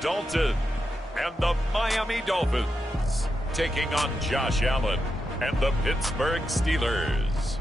Dalton and the Miami Dolphins taking on Josh Allen and the Pittsburgh Steelers.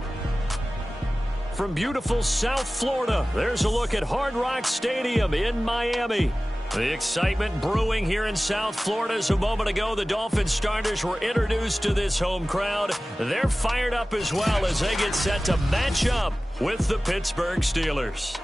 From beautiful South Florida, there's a look at Hard Rock Stadium in Miami. The excitement brewing here in South Florida as a moment ago the Dolphins starters were introduced to this home crowd. They're fired up as well as they get set to match up with the Pittsburgh Steelers.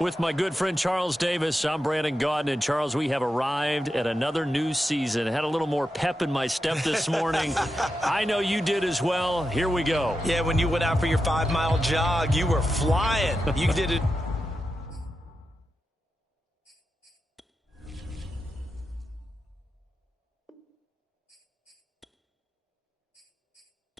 With my good friend Charles Davis, I'm Brandon Gaudin. And Charles, we have arrived at another new season. Had a little more pep in my step this morning. I know you did as well. Here we go. Yeah, when you went out for your 5-mile jog, you were flying. You did it.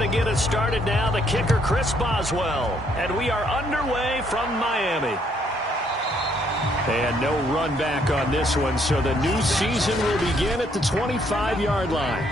To get us started now, the kicker, Chris Boswell. And we are underway from Miami. And no run back on this one, so the new season will begin at the 25-yard line.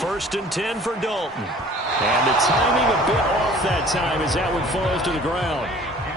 First and 10 for Dalton. And the timing a bit off that time as that one falls to the ground.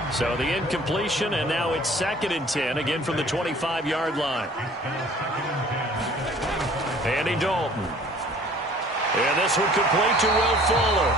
So the incompletion, and now it's 2nd and 10, again from the 25-yard line. Andy Dalton. And this one complete to Will Fuller.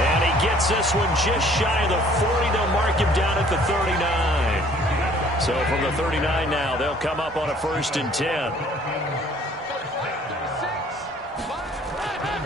And he gets this one just shy of the 40. They'll mark him down at the 39. So from the 39 now, they'll come up on a 1st and 10.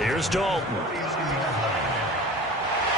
Here's Dalton.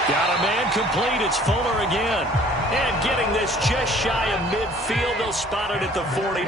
Got a man complete. It's Fuller again. And getting this just shy of midfield, they'll spot it at the 49.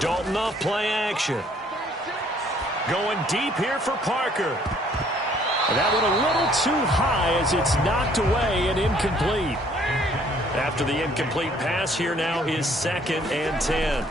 Dalton off play action. Going deep here for Parker. And that one a little too high as it's knocked away and incomplete. After the incomplete pass, here now is 2nd and 10.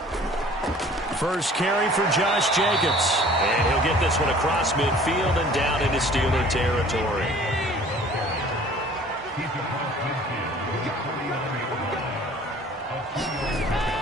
First carry for Josh Jacobs. And he'll get this one across midfield and down into Steeler territory.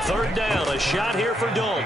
Third down, a shot here for Dalton.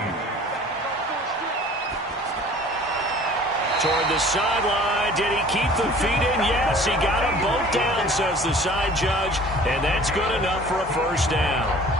Toward the sideline. Did he keep the feet in? Yes, he got them both down, says the side judge. And that's good enough for a 1st down.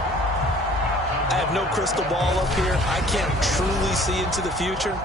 I have no crystal ball up here. I can't truly see into the future.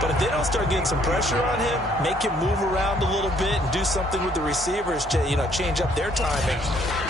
But if they don't start getting some pressure on him, make him move around a little bit and do something with the receivers to, change up their timing,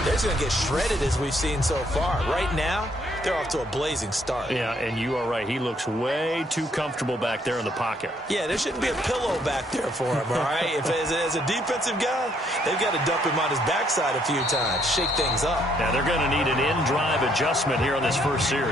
they're just going to get shredded as we've seen so far. Right now, they're off to a blazing start. Yeah, and you are right. He looks way too comfortable back there in the pocket. Yeah, there shouldn't be a pillow back there for him, all right? If as a defensive guy, they've got to dump him on his backside a few times, shake things up. Now, they're going to need an in-drive adjustment here on this first series.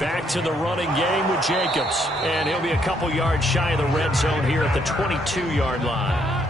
Back to the running game with Jacobs. And he'll be a couple yards shy of the red zone here at the 22-yard line.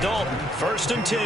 Dalton, 1st and 10.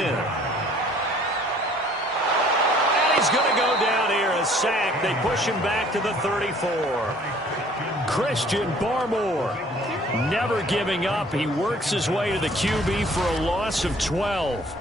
And he's going to go down here, a sack. They push him back to the 34. Christian Barmore, never giving up. He works his way to the QB for a loss of 12.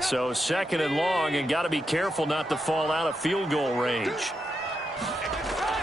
So 2nd and long, and got to be careful not to fall out of field goal range.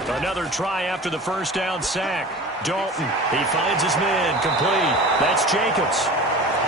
Another try after the 1st down sack. Dalton, he finds his man, complete. That's Jacobs.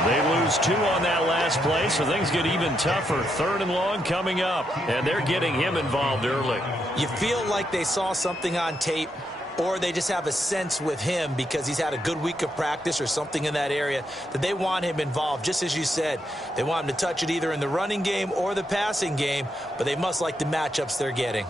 They lose 2 on that last play, so things get even tougher. 3rd and long coming up, and they're getting him involved early. You feel like they saw something on tape, or they just have a sense with him because he's had a good week of practice or something in that area that they want him involved. Just as you said, they want him to touch it either in the running game or the passing game, but they must like the matchups they're getting.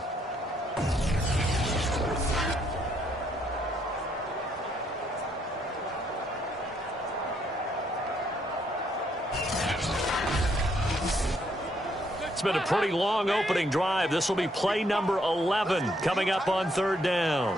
It's been a pretty long opening drive. This will be play number 11 coming up on third down.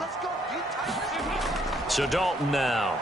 So Dalton now.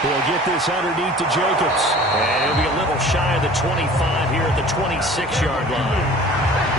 He'll get this underneath to Jacobs. And he'll be a little shy of the 25 here at the 26-yard line.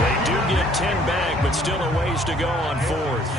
They do get 10 back, but still a ways to go on fourth.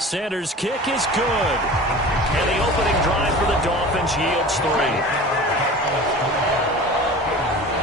Sanders' kick is good. And the opening drive for the Dolphins yields 3.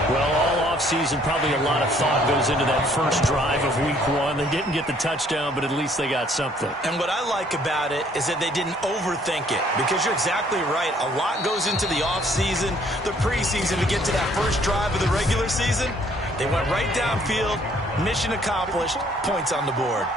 Well, all offseason, probably a lot of thought goes into that first drive of week 1. They didn't get the touchdown, but at least they got something. And what I like about it is that they didn't overthink it, because you're exactly right. A lot goes into the offseason, the preseason to get to that first drive of the regular season. They went right downfield, mission accomplished, points on the board.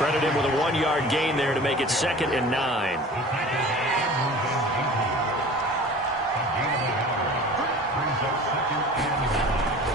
Credit him with a 1-yard gain there to make it 2nd and 9.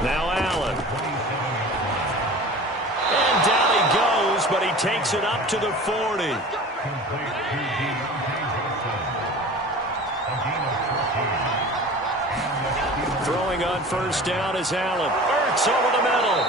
Now Allen. And down he goes, but he takes it up to the 40. Throwing on first down is Allen. Ertz over the middle.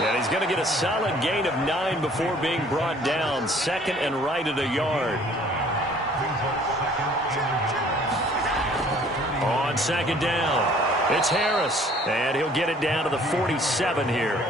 And he's going to get a solid gain of 9 before being brought down. 2nd and right at a yard. On 2nd down, it's Harris. And he'll get it down to the 47 here.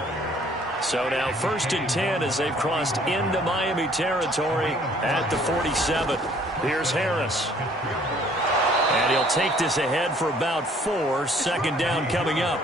So now 1st and 10 as they've crossed into Miami territory at the 47. Here's Harris. And he'll take this ahead for about 4. 2nd down coming up.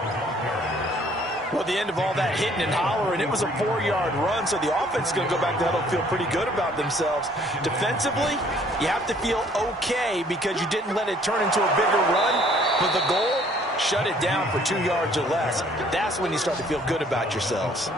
Well, at the end of all that hitting and hollering, it was a 4-yard run, so the offense is going to go back to huddle and feel pretty good about themselves. Defensively, you have to feel okay because you didn't let it turn into a bigger run, but the goal, shut it down for 2 yards or less. That's when you start to feel good about yourselves.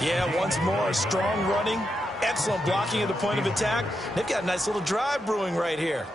Yeah, once more, strong running, excellent blocking at the point of attack. They've got a nice little drive brewing right here.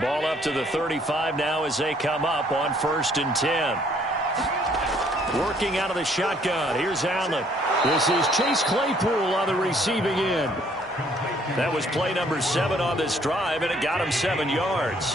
Ball up to the 35 now as they come up on 1st and 10. Working out of the shotgun. Here's Allen. This is Chase Claypool on the receiving end. That was play number 7 on this drive, and it got him 7 yards.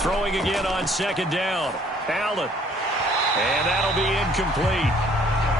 Throwing again on 2nd down. Allen. And that'll be incomplete.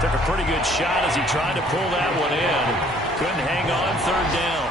Took a pretty good shot as he tried to pull that one in. Couldn't hang on 3rd down.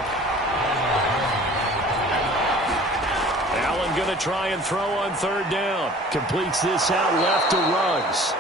Allen going to try and throw on 3rd down. Completes this out left to Ruggs.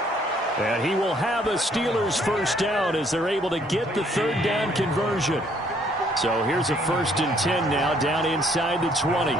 And he will have a Steelers 1st down as they're able to get the 3rd down conversion. So here's a 1st and 10 now down inside the 20.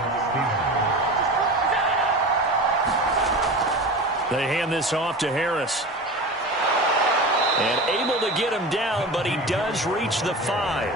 They hand this off to Harris. And able to get him down, but he does reach the 5.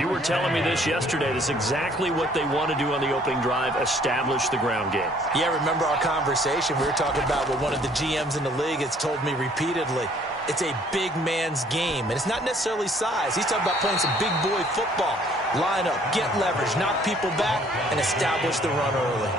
You were telling me this yesterday. This is exactly what they want to do on the opening drive, establish the ground game. Yeah, remember our conversation? We were talking about what one of the GMs in the league has told me repeatedly. It's a big man's game, and it's not necessarily size. He's talking about playing some big boy football. Line up, get leverage, knock people back, and establish the run early.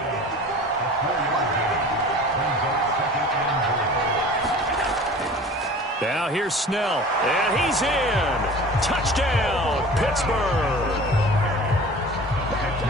Now here's Snell, and he's in. Touchdown, Pittsburgh.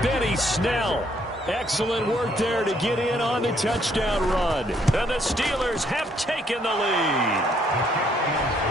Benny Snell. Excellent work there to get in on the touchdown run. And the Steelers have taken the lead.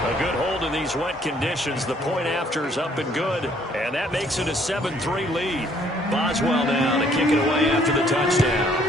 A good hold in these wet conditions. The point after is up and good, and that makes it a 7-3 lead. Boswell now to kick it away after the touchdown.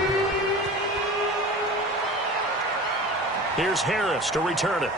Here's Harris to return it.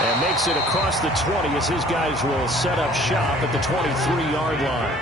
And makes it across the 20 as his guys will set up shop at the 23-yard line.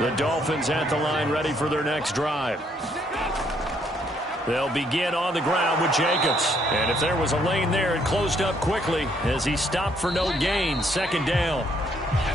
The Dolphins at the line ready for their next drive. They'll begin on the ground with Jacobs. And if there was a lane there, it closed up quickly as he stopped for no gain. 2nd down.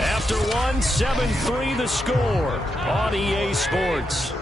After one, 7-3 the score on EA Sports.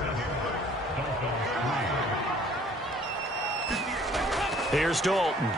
Here's Dalton.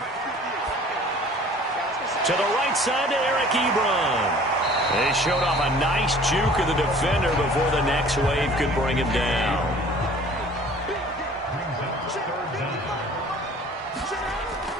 To the right side to Eric Ebron. They showed off a nice juke of the defender before the next wave could bring him down.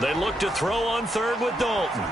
They look to throw on third with Dalton.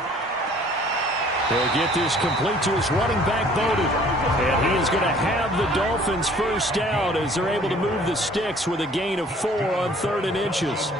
He'll get this complete to his running back, Bowden. And he is going to have the Dolphins first down as they're able to move the sticks with a gain of 4 on 3rd and inches.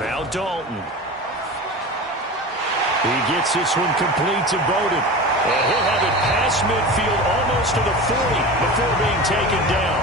Now Dalton. He gets this one complete to Bowden. And he'll have it past midfield almost to the 40 before being taken down.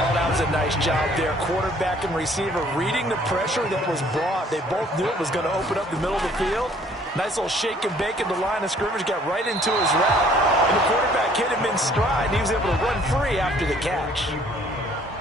Oh, that was a nice job there. Quarterback and receiver reading the pressure that was brought. They both knew it was going to open up the middle of the field. Nice little shake and bake in the line of scrimmage. Got right into his route. And the quarterback hit him in stride. And he was able to run free after the catch.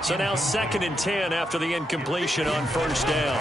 So now 2nd and 10 after the incompletion on first down.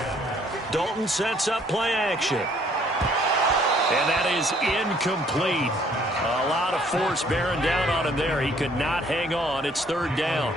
Dalton sets up play action. And that is incomplete. A lot of force bearing down on him there. He could not hang on. It's 3rd down.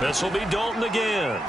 This will be Dalton again.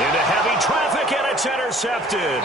Into heavy traffic, and it's intercepted.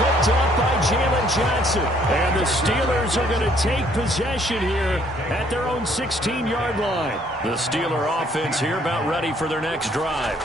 Picked up by Jalen Johnson. And the Steelers are going to take possession here at their own 16-yard line. The Steeler offense here about ready for their next drive.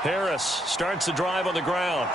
Harris starts the drive on the ground.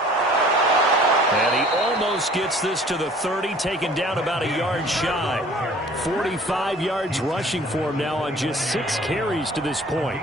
And he almost gets this to the 30, taken down about a yard shy. 45 yards rushing for him now on just 6 carries to this point.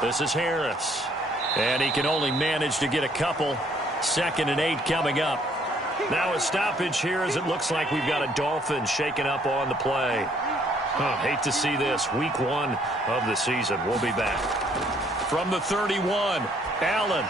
This is Harris. And he can only manage to get a couple. 2nd and 8 coming up. Now a stoppage here as it looks like we've got a Dolphin shaken up on the play. Hate to see this. Week 1 of the season. We'll be back. From the 31, Allen.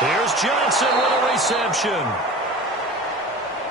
Here's Johnson with a reception.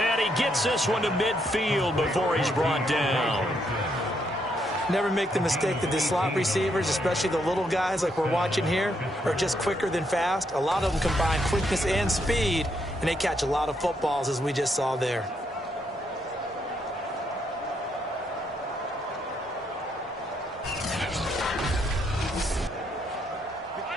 And he gets this one to midfield before he's brought down. Never make the mistake that the slot receivers, especially the little guys like we're watching here, are just quicker than fast. A lot of them combine quickness and speed, and they catch a lot of footballs, as we just saw there.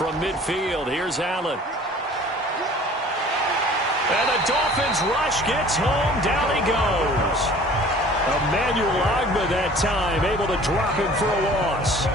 From midfield, here's Allen. And the Dolphins rush gets home. Down he goes. Emmanuel Ogbah that time, able to drop him for a loss.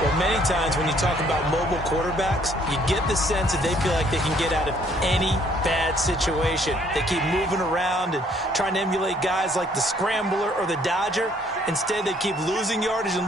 Well, many times when you talk about mobile quarterbacks, you get the sense that they feel like they can get out of any bad situation. They keep moving around and trying to emulate guys like the Scrambler or the Dodger. Instead, they keep losing yardage and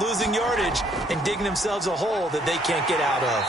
digging themselves a hole that they can't get out of.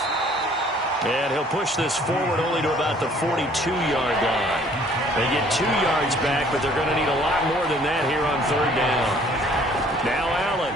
And he'll push this forward only to about the 42-yard line. They get 2 yards back, but they're going to need a lot more than that here on 3rd down. Now Allen.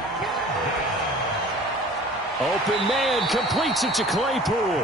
Open man, completes it to Claypool.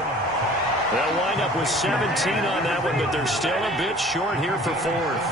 They'll wind up with 17 on that one, but they're still a bit short here for 4th.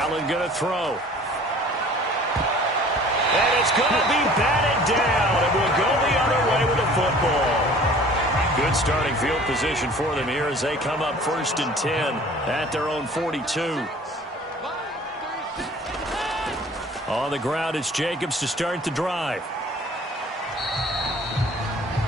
Allen going to throw. And it's going to be batted down, and we'll go the other way with the football. Good starting field position for them here as they come up 1st and 10 at their own 42. On the ground, it's Jacobs to start the drive.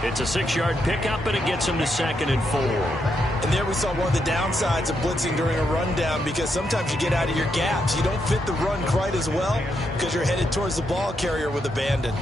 It's a 6-yard pickup, and it gets him to 2nd and 4. And there we saw one of the downsides of blitzing during a rundown, because sometimes you get out of your gaps. You don't fit the run quite as well because you're headed towards the ball carrier with abandon.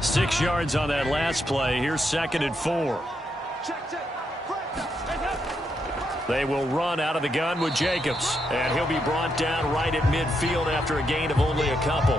6 yards on that last play. Here's 2nd and 4. They will run out of the gun with Jacobs, and he'll be brought down right at midfield after a gain of only a couple.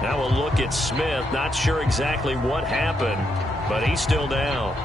Now we'll look at Smith. Not sure exactly what happened, but he's still down.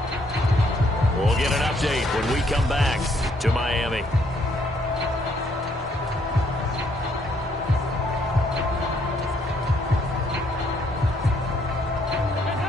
We'll get an update when we come back to Miami.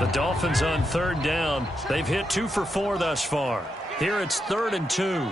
The Dolphins on 3rd down. They've hit 2 for 4 thus far. Here it's 3rd and 2.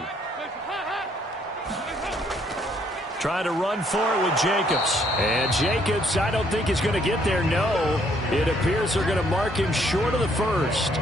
Trying to run for it with Jacobs. And Jacobs, I don't think is going to get there, no. It appears they're going to mark him short of the first.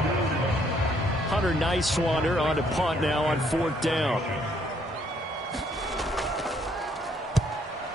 Hunter Nicewander on to punt now on 4th down.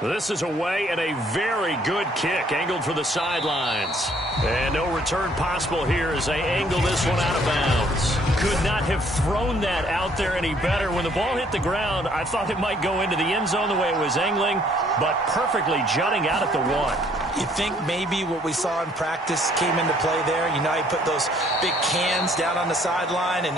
This is away and a very good kick angled for the sidelines. And no return possible here as they angle this one out of bounds. Could not have thrown that out there any better. When the ball hit the ground, I thought it might go into the end zone the way it was angling, but perfectly jutting out at the 1. You think maybe what we saw in practice came into play there? You know, he put those big cans down on the sideline and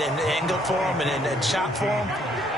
angled for him and shot for him.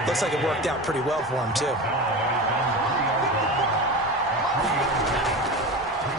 Looks like it worked out pretty well for him, too.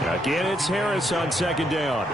Again, it's Harris on 2nd down.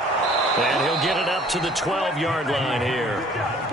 And he'll get it up to the 12-yard line here.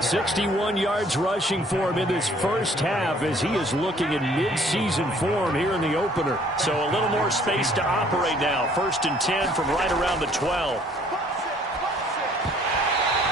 61 yards rushing for him in this first half as he is looking in mid-season form here in the opener. So a little more space to operate now. 1st and 10 from right around the 12.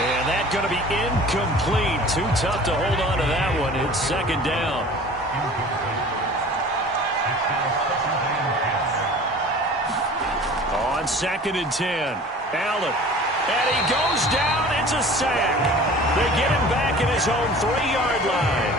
And that's going to be incomplete. Too tough to hold on to that one. It's 2nd down. On 2nd and 10. Allen. And he goes down. It's a sack. They get him back at his own 3-yard line.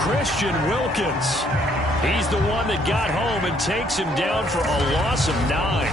Christian Wilkins. He's the one that got home and takes him down for a loss of 9.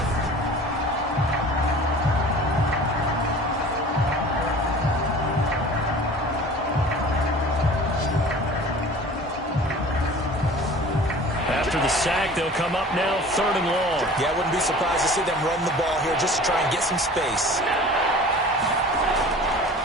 After the sack, they'll come up now 3rd and long. Yeah, I wouldn't be surprised to see them run the ball here just to try and get some space.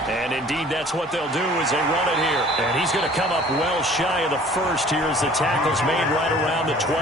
And indeed, that's what they'll do as they run it here. And he's going to come up well shy of the first here as the tackle's made right around the 12.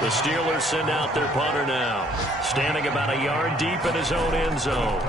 The Steelers send out their punter now, standing about a yard deep in his own end zone.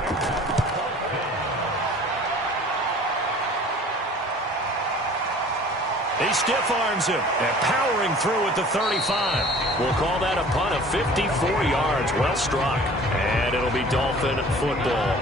He stiff-arms him and powering through at the 35. We'll call that a punt of 54 yards. Well struck. And it'll be Dolphin football.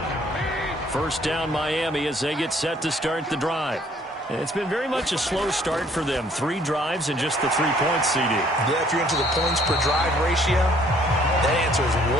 1st down Miami as they get set to start the drive. It's been very much a slow start for them. 3 drives and just the 3 points, CD. Yeah, if you're into the points per drive ratio, that answer is 1.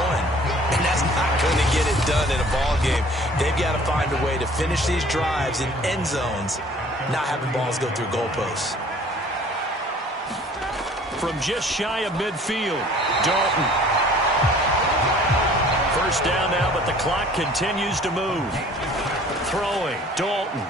And that's not going to get it done in a ball game. They've got to find a way to finish these drives in end zones, not having balls go through goalposts. From just shy of midfield, Dalton. 1st down now, but the clock continues to move. Throwing, Dalton.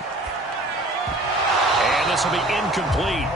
And this will be incomplete.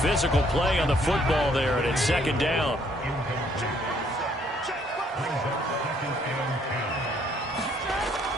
Physical play on the football there, and it's 2nd down.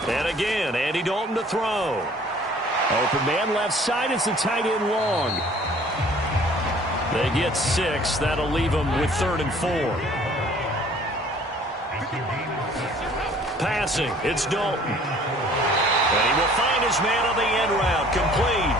And again, Andy Dalton to throw. Open man left side as the tight end long. They get 6. That'll leave them with 3rd and 4. Passing, it's Dalton. And he will find his man on the end route. Complete.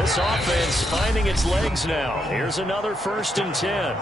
This offense finding its legs now. Here's another 1st and 10.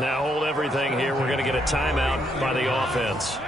Now hold everything here. We're going to get a timeout by the offense,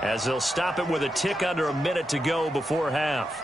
as they'll stop it with a tick under a minute to go before half.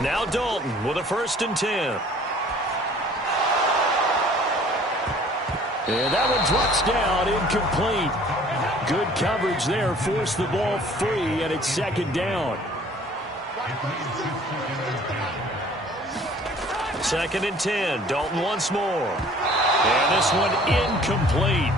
Now Dalton with a 1st and 10. And that one drops down, incomplete. Good coverage there, forced the ball free, and it's 2nd down. 2nd and 10, Dalton once more. And this one incomplete.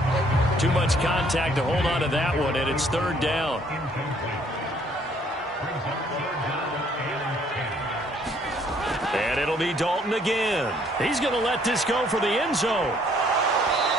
Too much contact to hold on to that one, and it's 3rd down. And it'll be Dalton again. He's going to let this go for the end zone.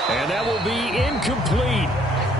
And that will be incomplete.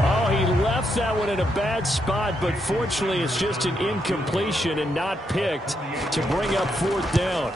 Oh, he left that one in a bad spot, but fortunately it's just an incompletion and not picked to bring up 4th down.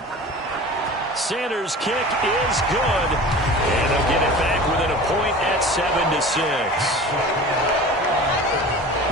Sanders' kick is good, and they'll get it back within a point at 7-6.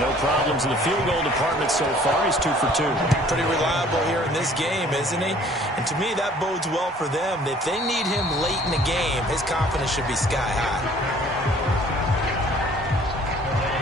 No problems in the field goal department so far. He's 2 for 2. Pretty reliable here in this game, isn't he? And to me, that bodes well for them. If they need him late in the game, his confidence should be sky high.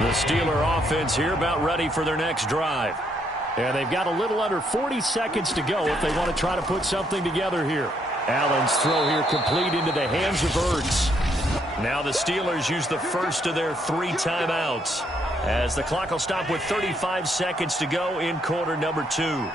The Steeler offense here about ready for their next drive. And they've got a little under 40 seconds to go if they want to try to put something together here. Allen's throw here complete into the hands of Ertz. Now the Steelers use the first of their 3 timeouts, as the clock will stop with 35 seconds to go in quarter number 2.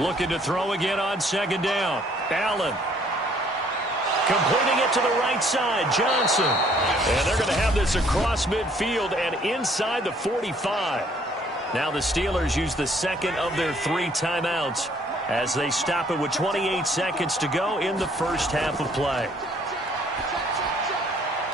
Looking to throw again on second down. Allen. Completing it to the right side, Johnson. And they're going to have this across midfield and inside the 45. Now the Steelers use the second of their 3 timeouts as they stop it with 28 seconds to go in the first half of play.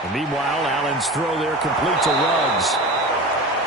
And meanwhile, Allen's throw there complete to Ruggs.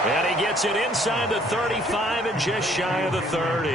And he gets it inside the 35 and just shy of the 30.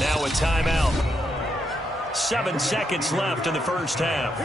Now a timeout. 7 seconds left in the first half.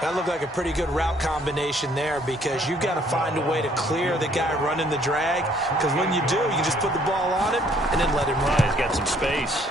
That looked like a pretty good route combination there, because you've got to find a way to clear the guy running the drag, because when you do, you just put the ball on him and then let him run. He's got some space.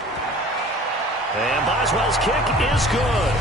And Boswell's kick is good.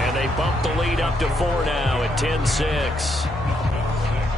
And they bump the lead up to 4 now at 10-6.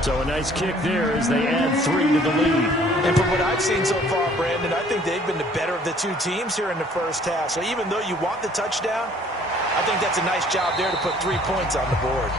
So a nice kick there as they add 3 to the lead. And from what I've seen so far, Brandon, I think they've been the better of the 2 teams here in the first half. So even though you want the touchdown, I think that's a nice job there to put 3 points on the board.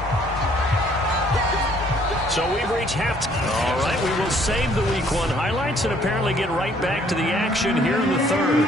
So we've reached halftime. All right, we will save the Week 1 highlights and apparently get right back to the action here in the third.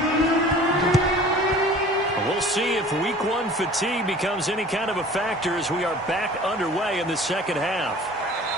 We'll see if Week 1 fatigue becomes any kind of a factor as we are back underway in the second half.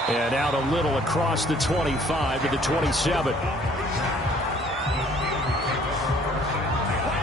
And out a little across the 25 to the 27.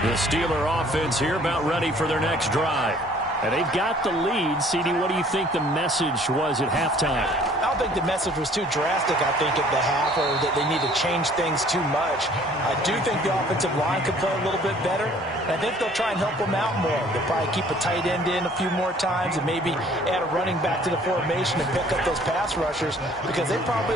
The Steeler offense here about ready for their next drive. And they've got the lead. CD, what do you think the message was at halftime? I don't think the message was too drastic, I think, at the half, or that they need to change things too much. I do think the offensive line could play a little bit better, and I think they'll try and help them out more. They'll probably keep a tight end in a few more times and maybe add a running back to the formation and pick up those pass rushers, because they probably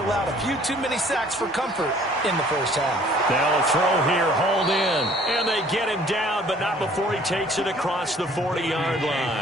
allowed a few too many sacks for comfort in the first half. Now a throw here, hauled in, and they get him down, but not before he takes it across the 40-yard line.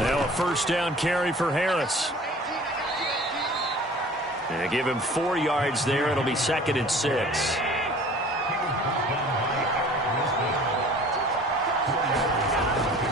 Now a first down carry for Harris. And they give him 4 yards there. It'll be 2nd and 6.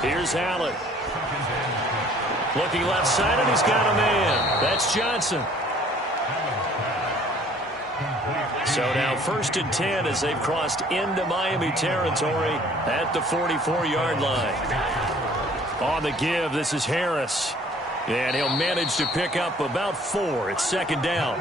Here's Allen. Looking left side, and he's got a man. That's Johnson. So now 1st and 10 as they've crossed into Miami territory at the 44-yard line. On the give, this is Harris. And he'll manage to pick up about 4. It's 2nd down.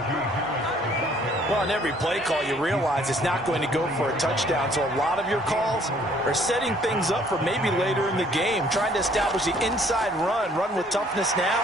Well, on every play call, you realize it's not going to go for a touchdown. So a lot of your calls are setting things up for maybe later in the game, trying to establish the inside run with toughness now.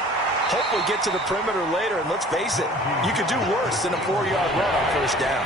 Hopefully get to the perimeter later, and let's face it, you could do worse than a 4-yard run on first down.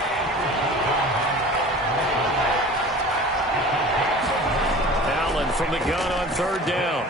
Allen from the gun on 3rd down.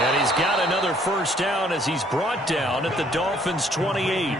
And he's got another first down as he's brought down at the Dolphins' 28.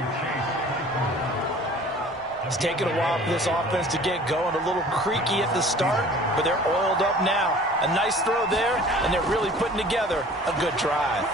It's taken a while for this offense to get going. A little creaky at the start, but they're oiled up now. A nice throw there, and they're really putting together a good drive.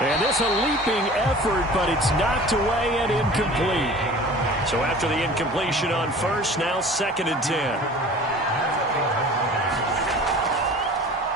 And this a leaping effort, but it's knocked away and incomplete. So after the incompletion on first, now 2nd and 10.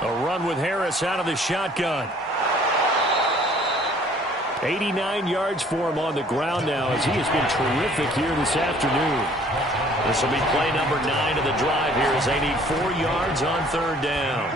A run with Harris out of the shotgun. 89 yards for him on the ground now, as he has been terrific here this afternoon. This will be play number 9 of the drive here as they need 4 yards on 3rd down.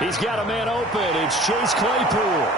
He's got a man open. It's Chase Claypool.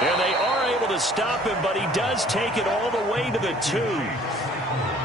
And they are able to stop him, but he does take it all the way to the 2.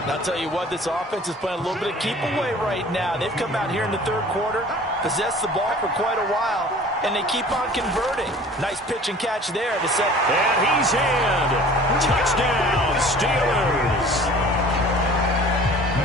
And I'll tell you what, this offense is playing a little bit of keep away right now. They've come out here in the 3rd quarter, possessed the ball for quite a while, and they keep on converting. Nice pitch and catch there to set. And he's in. Touchdown, Steelers.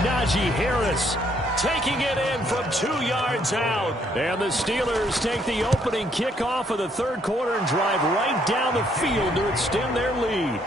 Najee Harris taking it in from 2 yards out. And the Steelers take the opening kickoff of the 3rd quarter and drive right down the field to extend their lead.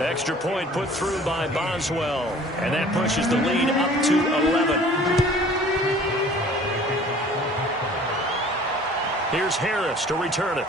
Extra point put through by Boswell. And that pushes the lead up to 11. Here's Harris to return it.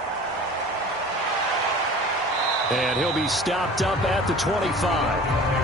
And he'll be stopped up at the 25.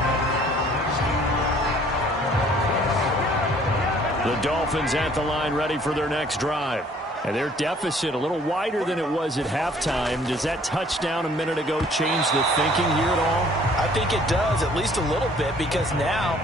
The Dolphins at the line ready for their next drive. And their deficit a little wider than it was at halftime. Does that touchdown a minute ago change the thinking here at all? I think it does, at least a little bit, because now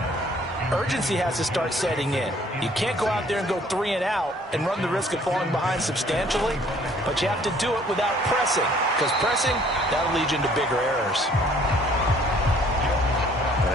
urgency has to start setting in. You can't go out there and go 3 and out and run the risk of falling behind substantially, but you have to do it without pressing, because pressing, that'll lead you into bigger errors.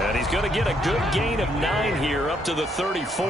And he's going to get a good gain of 9 here up to the 34.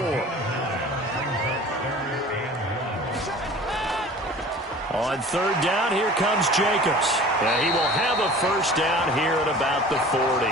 On third down, here comes Jacobs. And he will have a first down here at about the 40.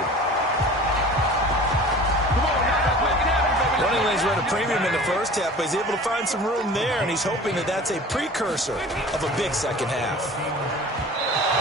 Running lanes were at a premium in the first half, but he's able to find some room there, and he's hoping that that's a precursor of a big second half.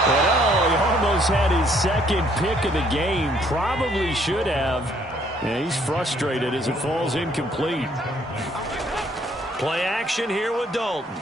But he almost had his second pick of the game. Probably should have. Yeah, he's frustrated as it falls incomplete. Play action here with Dalton.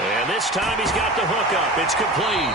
And this time he's got the hook up. It's complete.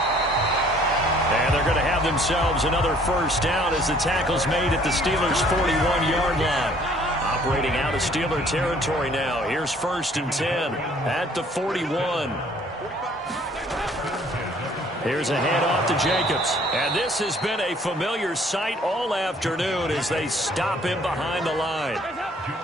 And they're going to have themselves another first down as the tackle's made at the Steelers' 41-yard line. Operating out of Steeler territory now. Here's 1st and 10 at the 41. Here's a handoff to Jacobs. And this has been a familiar sight all afternoon as they stop him behind the line.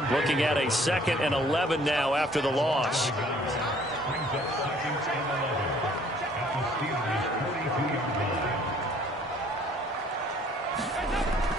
Looking at a 2nd and 11 now after the loss.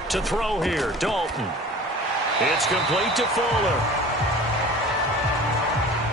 To throw here, Dalton. It's complete to Fuller.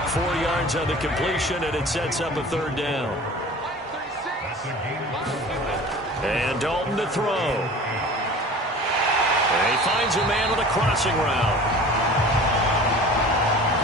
4 yards on the completion, and it sets up a 3rd down. And Dalton to throw. And he finds a man on the crossing route.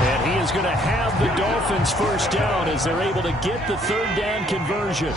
And he is going to have the Dolphins first down as they're able to get the 3rd down conversion.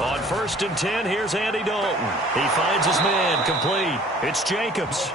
On 1st and 10, here's Andy Dalton. He finds his man, complete. It's Jacobs.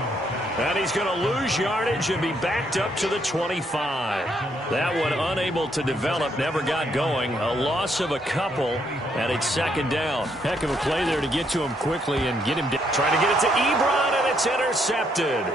And he's going to lose yardage and be backed up to the 25. That one unable to develop, never got going. A loss of a couple, and it's 2nd down. Heck of a play there to get to him quickly and get him down. Trying to get it to Ebron, and it's intercepted.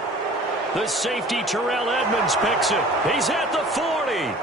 The safety, Terrell Edmonds, picks it. He's at the 40.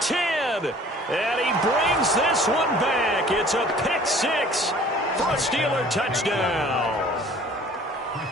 10. And he brings this one back. It's a pick 6 for a Steeler touchdown.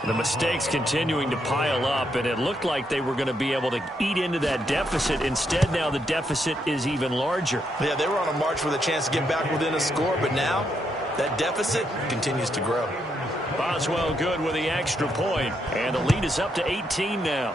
The mistakes continuing to pile up, and it looked like they were going to be able to eat into that deficit. Instead, now the deficit is even larger. Yeah, they were on a march with a chance to get back within a score, but now that deficit continues to grow. Boswell good with the extra point, and the lead is up to 18 now.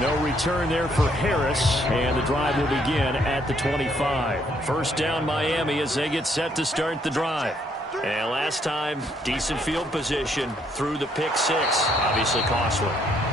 No return there for Harris, and the drive will begin at the 25. First down Miami as they get set to start the drive. And last time, decent field position through the pick 6. Obviously costly.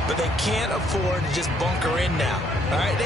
But they can't afford to just bunker in now. All right,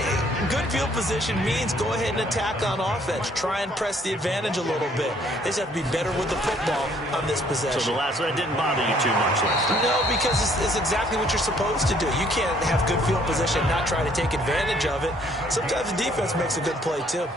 good field position means go ahead and attack on offense. Try and press the advantage a little bit. They just have to be better with the football on this possession. So the last one didn't bother you too much last time? No, because it's exactly what you're supposed to do. You can't have good field position and not try to take advantage of it. Sometimes the defense makes a good play, too.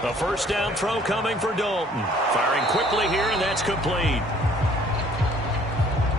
A first down throw coming for Dalton. Firing quickly here, and that's complete.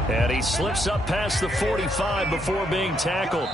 And he slips up past the 45 before being tackled.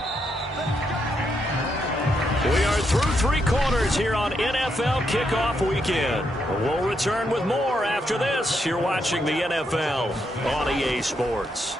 We are through 3 quarters here on NFL Kickoff Weekend. We'll return with more after this. You're watching the NFL on EA Sports.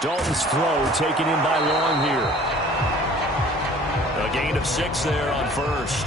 Dalton's throw taken in by Long here. A gain of 6 there on first.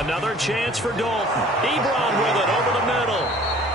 Another chance for Dalton. Ebron with it over the middle.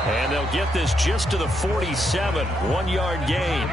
And they'll get this just to the 47. 1-yard gain.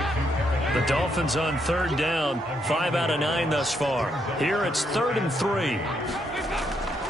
The Dolphins on 3rd down. 5 out of 9 thus far. Here it's 3rd and 3.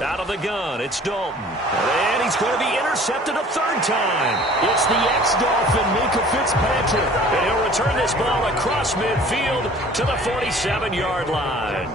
Out of the gun, it's Dalton. And he's going to be intercepted a 3rd time. It's the ex-Dolphin, Minkah Fitzpatrick. And he'll return this ball across midfield to the 47-yard line.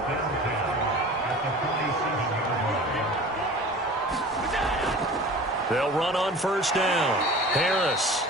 They'll run on first down. Harris.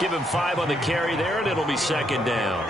Give him 5 on the carry there, and it'll be second down.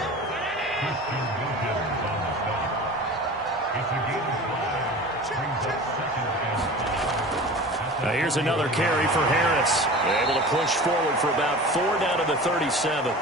Now here's another carry for Harris. They're able to push forward for about 4 down to the 37.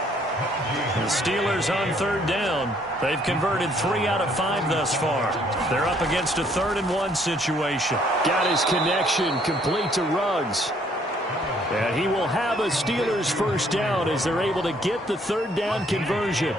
The Steelers on third down. They've converted 3 out of 5 thus far. They're up against a 3rd-and-1 situation. Got his connection complete to Ruggs. And he will have a Steelers first down as they're able to get the 3rd down conversion.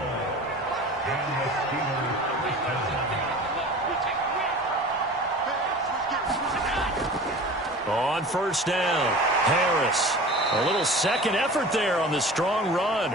On first down, Harris. A little second effort there on the strong run.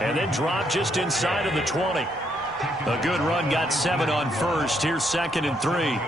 And then dropped just inside of the 20. A good run got 7 on first. Here's 2nd and 3.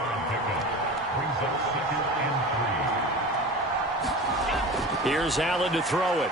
Here's Allen to throw it.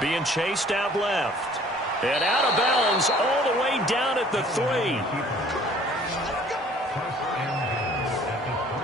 Being chased out left. And out of bounds all the way down at the 3.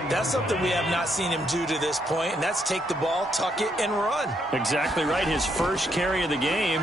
That's something we have not seen him do to this point, and that's take the ball, tuck it, and run. Exactly right. His first carry of the game.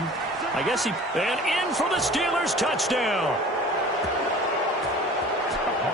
I guess and in for the Steelers touchdown.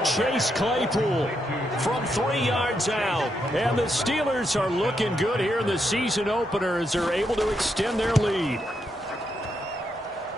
Chase Claypool from 3 yards out. And the Steelers are looking good here in the season opener as they're able to extend their lead.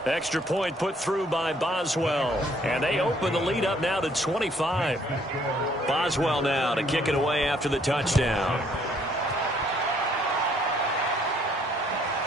Extra point put through by Boswell. And they open the lead up now to 25. Boswell now to kick it away after the touchdown.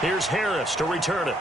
Here's Harris to return it.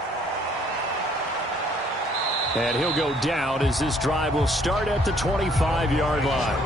And he'll go down as this drive will start at the 25-yard line.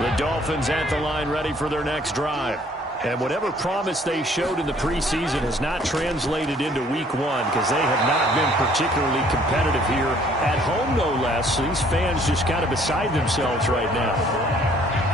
The Dolphins at the line ready for their next drive. And whatever promise they showed in the preseason has not translated into week 1 because they have not been particularly competitive here at home, no less. So these fans just kind of beside themselves right now.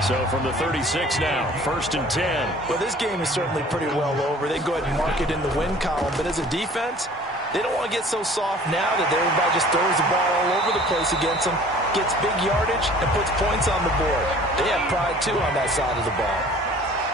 So from the 36 now, 1st and 10. Well, this game is certainly pretty well over. They go ahead and mark it in the win column. But as a defense, they don't want to get so soft now that everybody just throws the ball all over the place against them, gets big yardage, and puts points on the board. They have pride, too, on that side of the ball.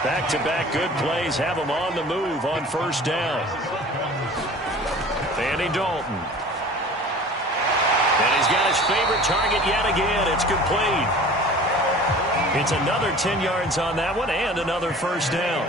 Back-to-back good plays have him on the move on first down. Andy Dalton. And he's got his favorite target yet again. It's complete. It's another 10 yards on that one and another first down.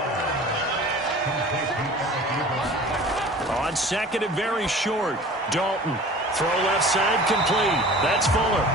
On 2nd and very short. Dalton. Throw left side complete. That's Fuller.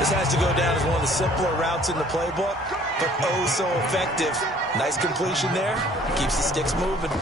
This has to go down as one of the simpler routes in the playbook, but oh so effective. Nice completion there. Keeps the sticks moving.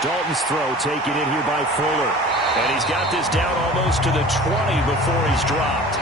Dalton's throw taken in here by Fuller. And he's got this down almost to the 20 before he's dropped.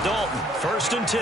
Dalton, 1st and 10.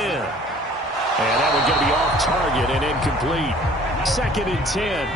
And that one going to be off target and incomplete. 2nd and 10.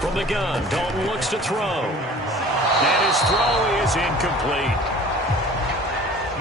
From the gun, Dalton looks to throw. And his throw is incomplete.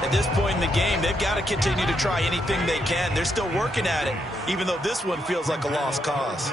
At this point in the game, they've got to continue to try anything they can. They're still working at it, even though this one feels like a lost cause.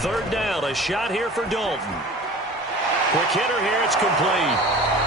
3rd down, a shot here for Dalton. Quick hitter here, it's complete.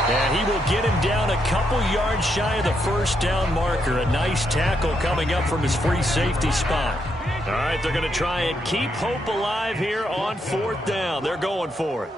And he will get him down a couple yards shy of the first down marker. A nice tackle coming up from his free safety spot. All right, they're going to try and keep hope alive here on 4th down. They're going for it.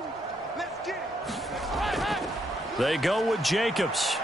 They go with Jacobs.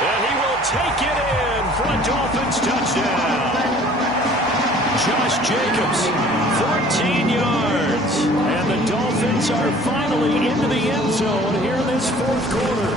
And he will take it in for a Dolphins touchdown. Josh Jacobs, 14 yards. And the Dolphins are finally into the end zone here in this 4th quarter.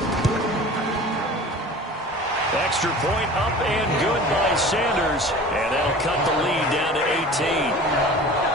Extra point up and good by Sanders. And that'll cut the lead down to 18.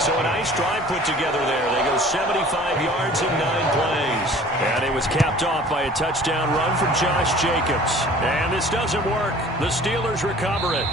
So a nice drive put together there. They go 75 yards in 9 plays. And it was capped off by a touchdown run from Josh Jacobs. And this doesn't work. The Steelers recover it.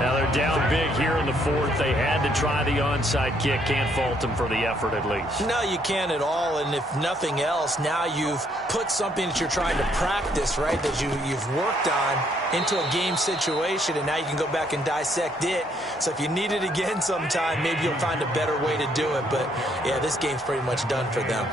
Now they're down big here in the fourth. They had to try the onside kick. Can't fault them for the effort at least. No, you can't at all. And if nothing else, now you've put something that you're trying to practice, right, that you've worked on into a game situation, and now you can go back and dissect it. So if you need it again sometime, maybe you'll find a better way to do it. But, yeah, this game's pretty much done for them.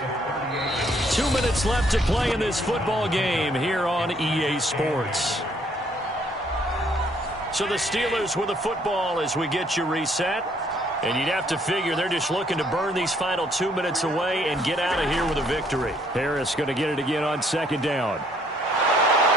2 minutes left to play in this football game here on EA Sports. So the Steelers with the football as we get you reset. And you'd have to figure they're just looking to burn these final 2 minutes away and get out of here with a victory. Harris going to get it again on second down.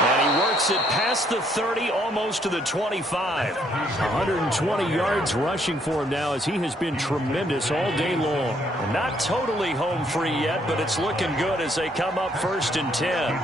And he works it past the 30, almost to the 25. 120 yards rushing for him now as he has been tremendous all day long. And not totally home free yet, but it's looking good as they come up 1st and 10.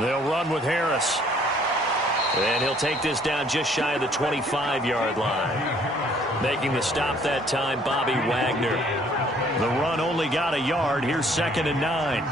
They'll run with Harris. And he'll take this down just shy of the 25-yard line. Making the stop that time, Bobby Wagner. The run only got a yard. Here's 2nd and 9.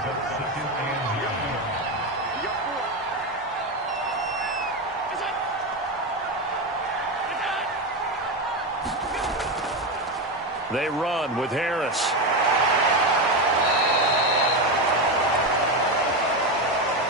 They run with Harris.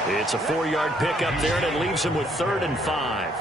It's a 4-yard pickup there, and it leaves him with 3rd and 5.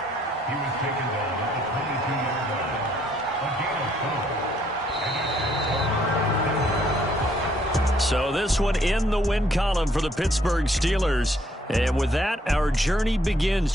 So this one in the win column for the Pittsburgh Steelers. And with that, our journey begins.